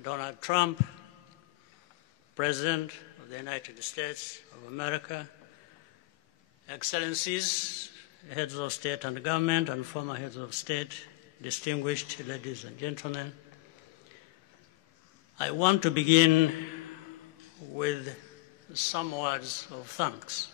Donald Trump, President of the United States of America, Excellencies, heads of state and government and former heads of state, distinguished ladies and gentlemen, I want to begin with some words of thanks.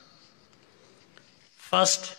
First,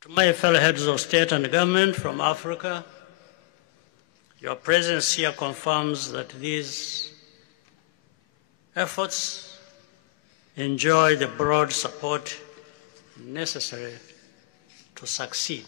to my fellow heads of state and government from Africa, your presence here confirms that these efforts enjoy the broad support necessary to succeed.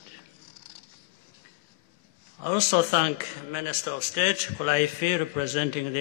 I also thank Minister of State Kulaifi, representing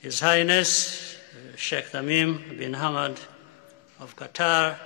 His Highness Sheikh Tamim bin Hamad of Qatar.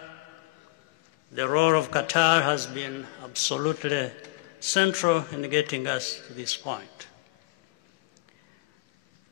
The role of Qatar has been absolutely central in getting us to this point.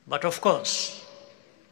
But of course,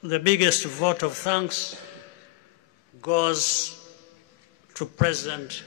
the biggest vote of thanks goes to President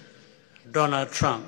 Donald Trump.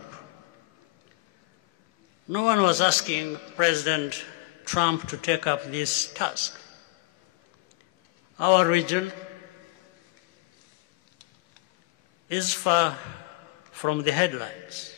No one was asking President Trump to take up this task. Our region is far from the headlines.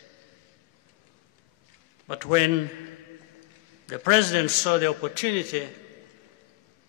But when the President saw the opportunity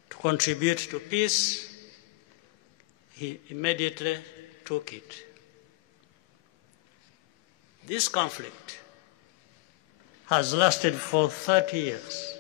to contribute to peace, he immediately took it. This conflict has lasted for 30 years.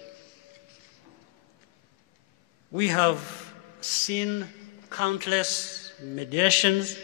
We have seen countless mediations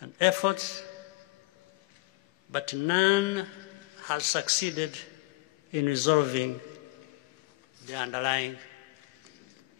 and efforts, but none has succeeded in resolving the underlying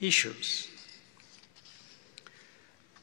issues.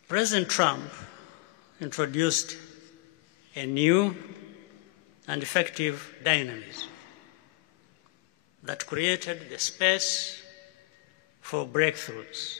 President Trump introduced a new and effective dynamism that created the space for breakthroughs.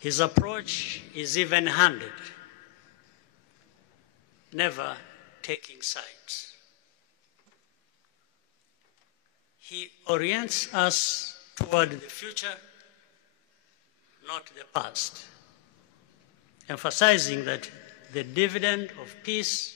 His approach is even-handed, never taking sides. He orients us toward the future, not the past, emphasizing that the dividend of peace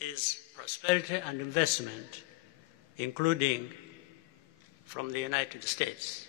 is prosperity and investment, including from the United States.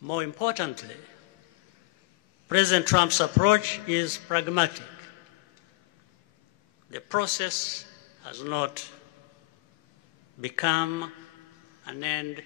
More importantly, President Trump's approach is pragmatic. The process has not become an end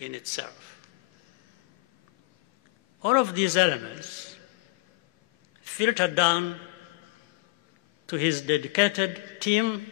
in itself. All of these elements filter down to his dedicated team,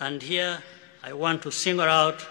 and here I want to single out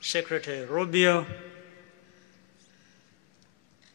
Secretary Rubio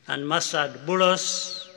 and Masad Boulos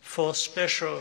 for special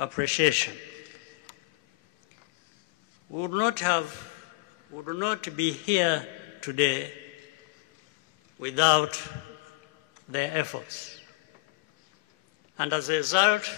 appreciation. We would not be here today without their efforts. And as a result,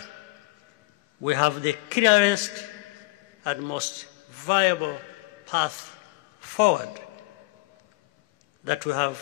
we have the clearest and most viable path forward that we have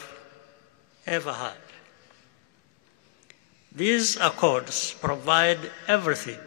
ever had. These accords provide everything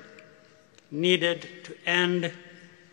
needed to end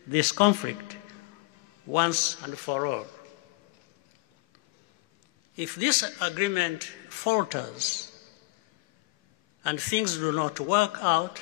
this conflict once and for all. If this agreement falters and things do not work out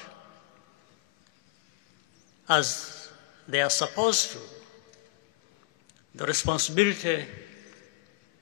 as they are supposed to, the responsibility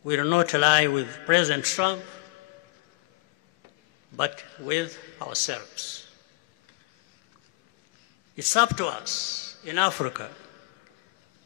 will not lie with President Trump, but with ourselves. It's up to us in Africa,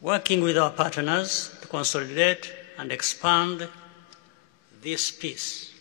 working with our partners to consolidate and expand this peace.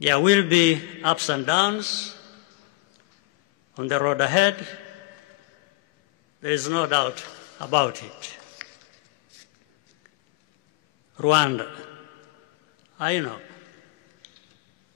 There will be ups and downs on the road ahead. There is no doubt about it. Rwanda, I know,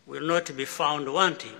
will not be found wanting.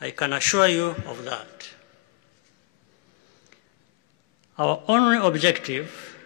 I can assure you of that. Our only objective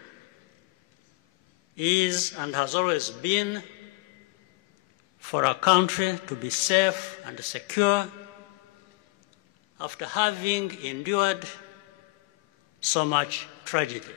is and has always been for our country to be safe and secure after having endured so much tragedy.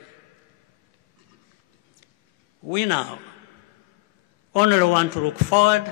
We now only want to look forward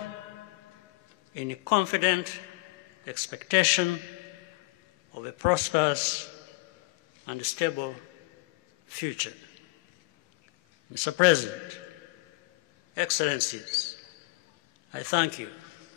in confident expectation of a prosperous and stable future. Mr. President, Excellencies, I thank you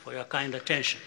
for your kind attention.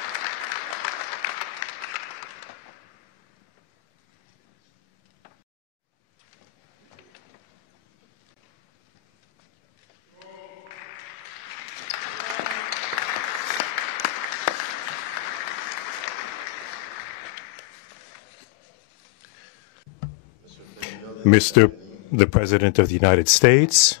Mr. the President of the United States,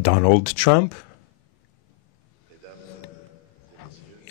Donald Trump,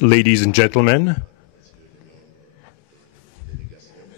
ladies and gentlemen,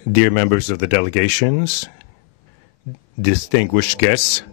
dear members of the delegations, distinguished guests,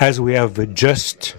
as we have just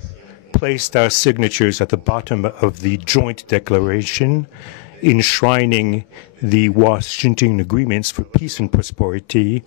placed our signatures at the bottom of the joint declaration enshrining the Washington agreements for peace and prosperity,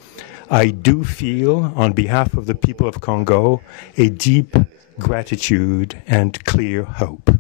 I do feel, on behalf of the people of Congo, a deep gratitude and clear hope.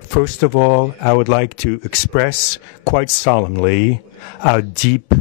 First of all, I would like to express quite solemnly our deep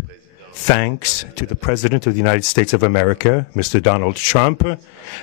thanks to the President of the United States of America, Mr. Donald Trump.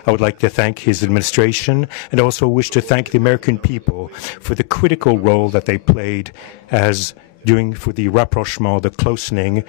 I would like to thank his administration and also wish to thank the American people for the critical role that they played for the rapprochement, the closening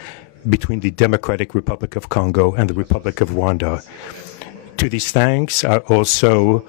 between the Democratic Republic of Congo and the Republic of Rwanda. To these thanks, I also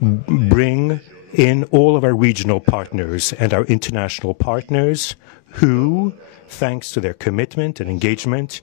bring in all of our regional partners and our international partners who, thanks to their commitment and engagement,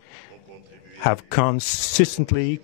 have consistently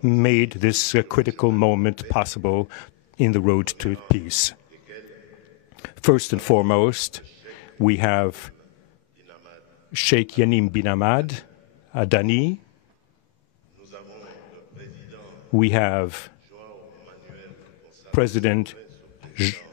made this critical moment possible in the road to peace. First and foremost, we have Sheikh Yanim bin Ahmad Adani. We have President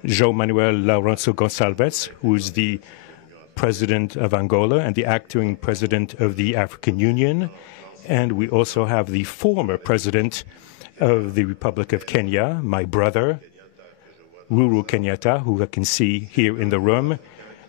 João Manuel Lourenço Gonçalves, who is the President of Angola and the acting President of the African Union. And we also have the former President of the Republic of Kenya, my brother, Uhuru Kenyatta, who I can see here in the room.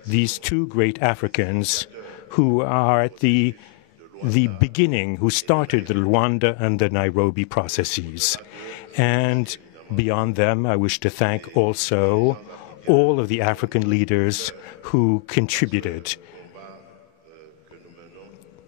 These two great Africans who are at the beginning, who started the Rwanda and the Nairobi processes. And beyond them, I wish to thank also all of the African leaders who contributed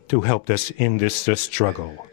to help us in this struggle.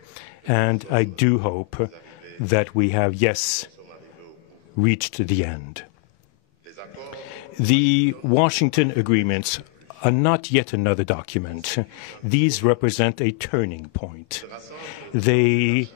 And I do hope that we have, yes, reached the end. The Washington agreements are not yet another document. These represent a turning point. They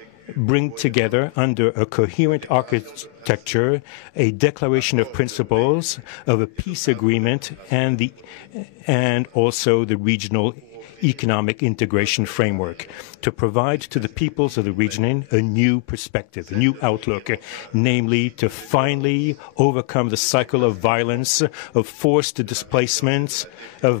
bring together under a coherent architecture a declaration of principles of a peace agreement and also the regional economic integration framework to provide to the peoples of the region a new perspective, a new outlook, namely to finally overcome the cycle of violence, of forced displacements, of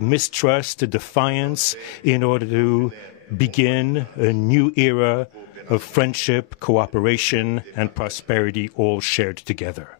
mistrust, defiance, in order to begin a new era of friendship, cooperation, and prosperity all shared together.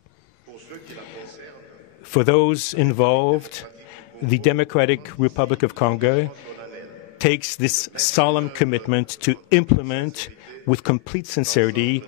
For those involved, the Democratic Republic of Congo takes this solemn commitment to implement with complete sincerity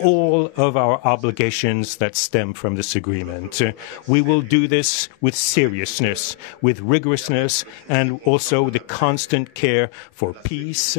all of our obligations that stem from this agreement. We will do this with seriousness, with rigorousness, and also with the constant care for peace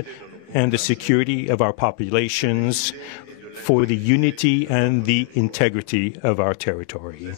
and the security of our populations, for the unity and the integrity of our territory.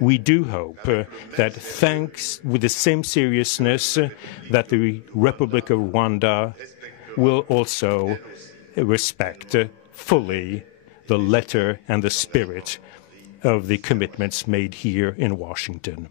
We do hope that thanks with the same seriousness that the Republic of Rwanda will also respect fully the letter and the spirit of the commitments made here in Washington.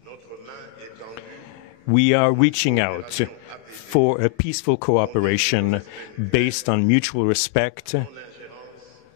We are reaching out for a peaceful cooperation based on mutual respect,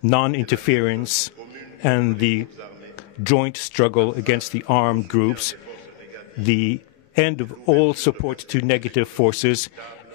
non-interference, and the joint struggle against the armed groups, the end of all support to negative forces,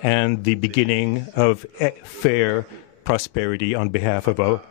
and the beginning of fair prosperity on behalf of our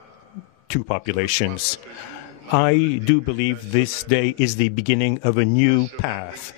two populations. I do believe this day is the beginning of a new path,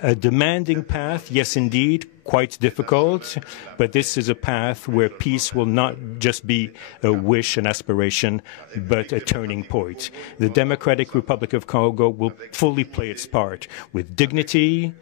a demanding path, yes, indeed, quite difficult, but this is a path where peace will not just be a wish, an aspiration, but a turning point. The Democratic Republic of Congo will fully play its part with dignity,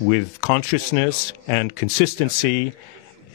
with consciousness and consistency,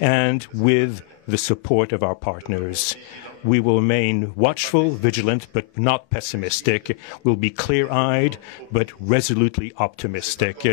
and with the support of our partners. We will remain watchful, vigilant, but not pessimistic. We'll be clear-eyed, but resolutely optimistic.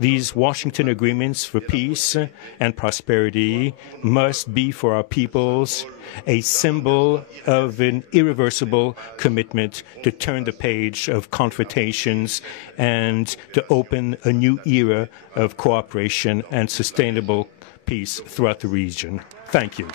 These Washington agreements for peace and prosperity must be for our peoples a symbol of an irreversible commitment to turn the page of confrontations and to open a new era of cooperation and sustainable peace throughout the region. Thank you.